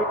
Yo,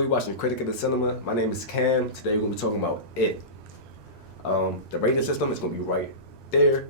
you watching Critic of the Cinema. My name is Cam. Today we're going to be talking about It. The rating system is going to be right there.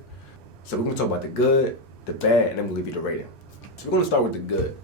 So we're going to talk about the good, the bad, and then we'll give you the rating. So we're going to start with the good.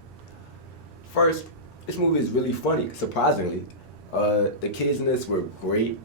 First, this movie is really funny, surprisingly. The kids in this were great.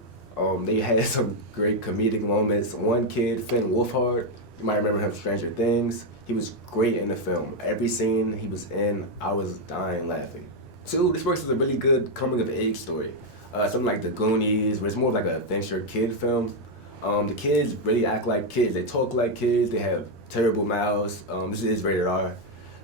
They had some great comedic moments. One kid, Finn Wolfhard, you might remember him from Stranger Things. He was great in the film. Every scene he was in, I was dying laughing. Two, this works as a really good coming-of-age story. Something like The Goonies, where it's more of like an adventure kid film. The kids really act like kids. They talk like kids. They have terrible mouths. This is rated R.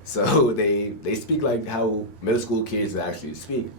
So they speak like how middle school kids actually speak.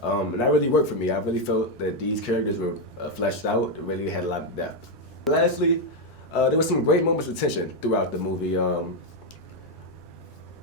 And that really worked for me. I really felt that these characters were fleshed out. It really had a lot of depth. Lastly, there were some great moments of tension throughout the movie.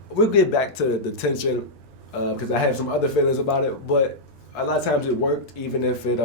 We'll get back to the tension because I have some other feelings about it, but a lot of times it worked even if it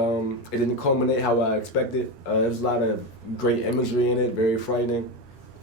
didn't culminate how I expected. There was a lot of great imagery in it, very frightening.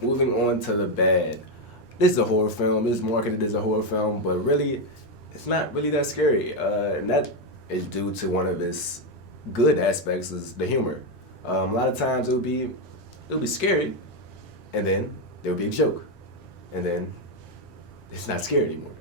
Moving on to the bad. This is a horror film. It's marketed as a horror film, but really, it's not really that scary. And that is due to one of its good aspects, is the humor. A lot of times it'll be scary, and then there'll be a joke, and then it's not scary anymore.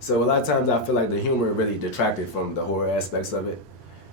So a lot of times I feel like the humor really detracted from the horror aspects of it.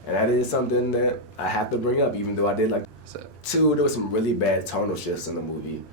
And that is something that I have to bring up, even though I did like so. Two, there was some really bad tonal shifts in the movie.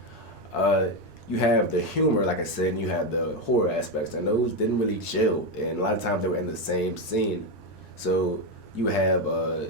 You have the humor, like I said, and you have the horror aspects, and those didn't really gel. And a lot of times they were in the same scene. So you have a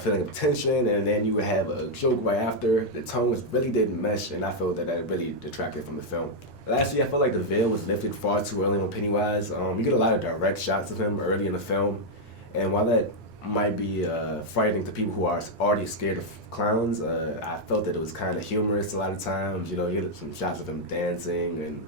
feeling of tension, and then you would have a joke right after. The tones really didn't mesh, and I felt that really detracted from the film. Lastly, I felt like the veil was lifted far too early on Pennywise. You get a lot of direct shots of him early in the film, and while that might be frightening to people who are already scared of clowns, I felt that it was kind of humorous a lot of times. You know, you get some shots of him dancing and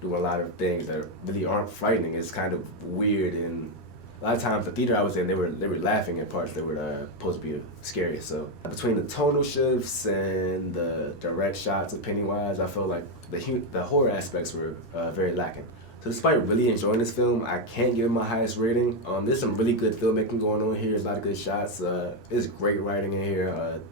doing a lot of things that really aren't frightening. It's kind of weird, and a lot of times the theater I was in, they were laughing at parts that were supposed to be scary. So between the tonal shifts and the direct shots of Pennywise, I felt like the horror aspects were very lacking. So despite really enjoying this film, I can't give it my highest rating. There's some really good filmmaking going on here. There's a lot of good shots. There's great writing in here.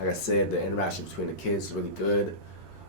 Like I said, the interaction between the kids is really good.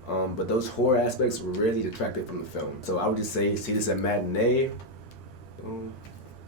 But those horror aspects were really detracted from the film. So I would just say, see this at matinee.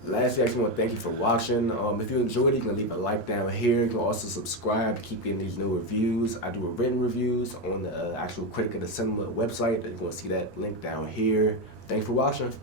Lastly, I just want to thank you for watching. If you enjoyed it, you can leave a like down here. You can also subscribe to keep getting these new reviews. I do written reviews on the actual Critic of the Cinema website. You're going to see that link down here. Thanks for watching.